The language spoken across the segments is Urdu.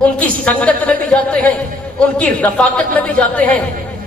ان کی سنگت میں بھی جاتے ہیں, ان کی رفاقت میں بھی جاتے ہیں,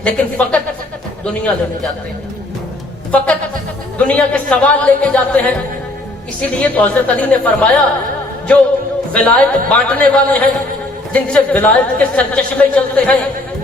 لیکن فقط دنیا لینے جاتے ہیں, فقط دنیا کے سوال لے کے جاتے ہیں. اسی لیے تو حضرت علی نے فرمایا جو ولایت بانٹنے والے ہیں, جن سے ولایت کے سرچشمے چلتے ہیں,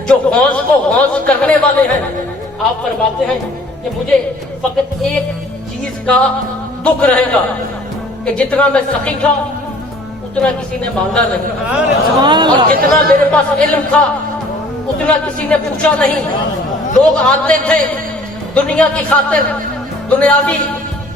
جو غوث کو غوث کرنے والے ہیں, آپ فرماتے ہیں کہ مجھے فقط ایک چیز کا دکھ رہے گا کہ جتنا میں سخی تھا اتنا کسی نے مانگا نہیں, اور جتنا میرے پاس علم تھا اتنا کسی نے پوچھا نہیں. لوگ آتے تھے دنیا کی خاطر, دنیاوی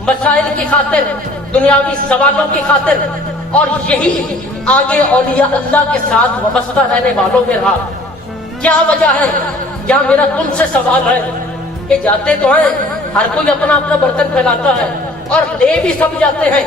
مسائل کی خاطر, دنیاوی سوالوں کی خاطر, اور یہی آگے اولیاء اللہ کے ساتھ وابستہ رہنے والوں میں رہا. کیا وجہ ہے؟ یا میرا تم سے سوال ہے کہ جاتے تو ہیں, ہر کوئی اپنا اپنا برتن پھیلاتا ہے اور لے بھی سب جاتے ہیں,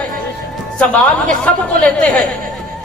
سامان یہ سب کو لیتے ہیں,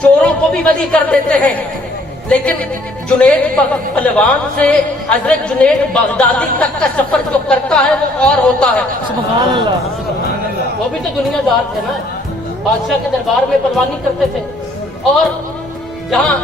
چوروں کو بھی ولی کر دیتے ہیں, لیکن جنید پہلوان سے حضرت جنید بغدادی تک کا سفر جو کرتا ہے وہ اور ہوتا ہے. سبحان اللہ. وہ بھی تو دنیا دار تھے نا, بادشاہ کے دربار میں پہلوانی کرتے تھے, اور جہاں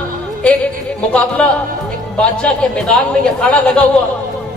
ایک مقابلہ ایک بادشاہ کے میدان میں یہ کھڑا لگا ہوا,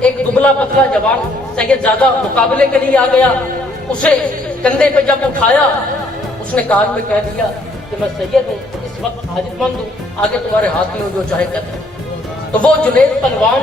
ایک دبلا پتلا جوان سید زادہ مقابلے کے لیے آ گیا, اسے کندھے پہ جب اٹھایا اس نے کان میں کہہ دیا کہ میں سید ہوں, اس وقت حاجت مند ہوں, آگے تمہارے ہاتھ میں ہوں, جو چاہے کہتے ہیں. تو وہ جنید پہلوان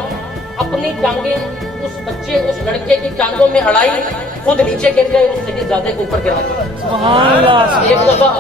اپنی ٹانگیں اس بچے, اس لڑکے کی ٹانگوں میں اڑائی, خود نیچے گر گئے, اس سید زادے کو اوپر گرا دیا. سبحان اللہ. ایک دفعہ,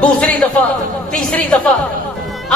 دوسری دفعہ, تیسری دفعہ.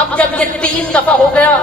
اب جب یہ 3 دفعہ ہو گیا,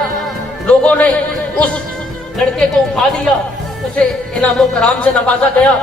لوگوں نے اس لڑکے کو اٹھا لیا, اسے انعام و کرام سے نوازا گیا.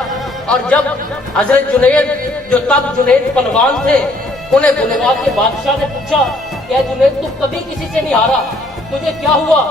اور جب حضرت جنید جو تب جنید پہلوان تھے, انہیں بلوا کے بادشاہ نے پوچھا کہ جنید تم کبھی کسی سے نہیں ہارا, تجھے کیا ہوا؟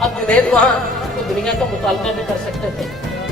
اب جنید وہاں تو دنیا کا مطالبہ بھی کر سکتے تھے,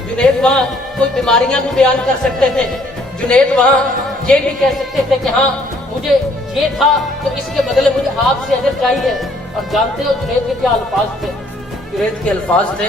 جنید وہاں کوئی بیماریاں بھی بیان کر سکتے تھے, جنید وہاں یہ بھی کہہ سکتے تھے کہ ہاں مجھے یہ تھا تو اس کے بدلے مجھے آپ سے اجر چاہیے. اور جانتے ہو جنید کے کیا الفاظ تھے؟ جنید کے الفاظ تھے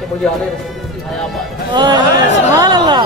کہ مجھے آل رسول کی حیا بات. سبحان اللہ.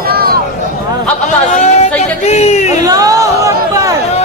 اب تعظیم سیدی, اللہ اکبر.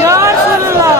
یا رسول اللہ,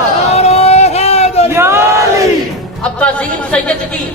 یا علی. اب تعظیم سید کی,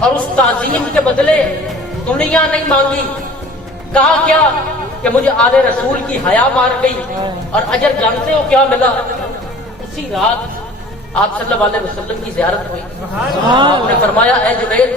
اور اس تعظیم کے بدلے دنیا نہیں مانگی. کہا کیا کہ مجھے آل رسول کی حیا مار گئی, اور اجر جانتے ہو کیا ملا؟ اسی رات آپ صلی اللہ علیہ وسلم کی زیارت ہوئی. آپ نے فرمایا اے جنید,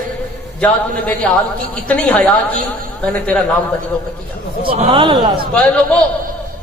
جا تو نے میری آل کی اتنی حیا کی, میں نے تیرا نام بدیوں پہ کیا. سبحان اللہ. تو اے لوگوں,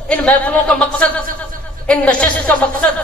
ان محفلوں کا مقصد, ان نشست کا مقصد,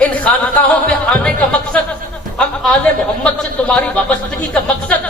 ان خانقاہوں پہ آنے کا مقصد, ہم آل محمد سے تمہاری وابستگی کا مقصد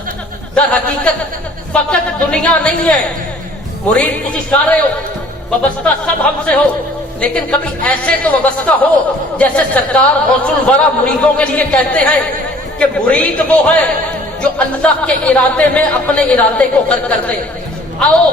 در حقیقت فقط دنیا نہیں ہے. مرید تجھ سارے ہو, وابستہ سب ہم سے ہو, لیکن کبھی ایسے تو وابستہ ہو جیسے سرکار غوث الورا مریدوں کے لیے کہتے ہیں کہ مرید وہ ہے جو اللہ کے ارادے میں اپنے ارادے کو کر دے. آؤ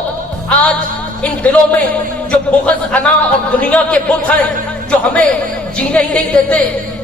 آج ان دلوں میں جو بغض, انا اور دنیا کے بت ہیں جو ہمیں جینے ہی نہیں دیتے,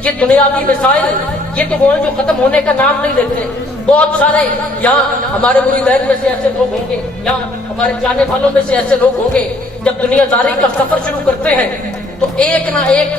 یہ دنیاوی مسائل, یہ تو وہ ہیں جو ختم ہونے کا نام نہیں لیتے. بہت سارے یہاں ہمارے مریدین میں سے ایسے لوگ ہوں گے, یہاں ہمارے جانے والوں میں سے ایسے لوگ ہوں گے, جب دنیا داری کا سفر شروع کرتے ہیں تو ایک نہ ایک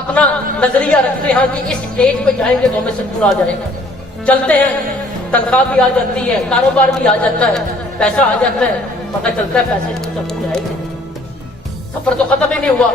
اپنا نظریہ رکھتے ہیں کہ اس اسٹیج پہ جائیں گے تو ہمیں سب آ جائے گا. چلتے ہیں, تنخواہ بھی آ جاتی ہے, کاروبار بھی آ جاتا ہے, پیسہ آ جاتا ہے, پتہ چلتا ہے پیسے سے سفر جائے گی. سفر تو ختم ہی نہیں ہوا,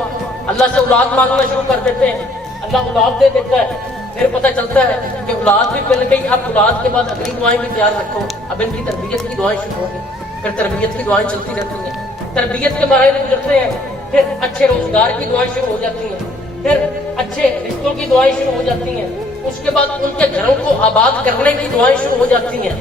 اللہ سے اولاد مانگنا شروع کر دیتے ہیں, اللہ اولاد دے دیتا ہے, پھر پتہ چلتا ہے کہ اولاد بھی مل گئی. اب اولاد کے بعد اگلی دعائیں بھی تیار رکھو, اب ان کی تربیت کی دعائیں شروع ہوں گی, پھر تربیت کی دعائیں چلتی رہتی ہیں, تربیت کے مراحل گزرتے ہیں, پھر اچھے روزگار کی دعائیں شروع ہو جاتی ہیں, پھر اچھے رشتوں کی دعائیں شروع ہو جاتی ہیں, اس کے بعد ان کے گھروں کو آباد کرنے کی دعائیں شروع ہو جاتی ہیں.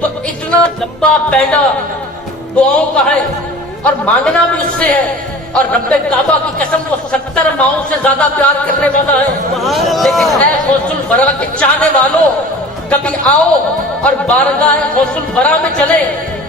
تو اتنا لمبا پیڈا دعاؤں کا ہے, اور مانگنا بھی اس سے ہے, اور رب کعبہ کی قسم وہ 70 ماؤں سے زیادہ پیار کرنے والا ہے. لیکن اے غوث الورا کے چاہنے والوں, کبھی آؤ اور بارگاہ غوث الورا میں چلے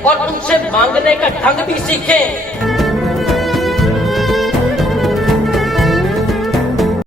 اور ان سے مانگنے کا ڈھنگ بھی سیکھیں.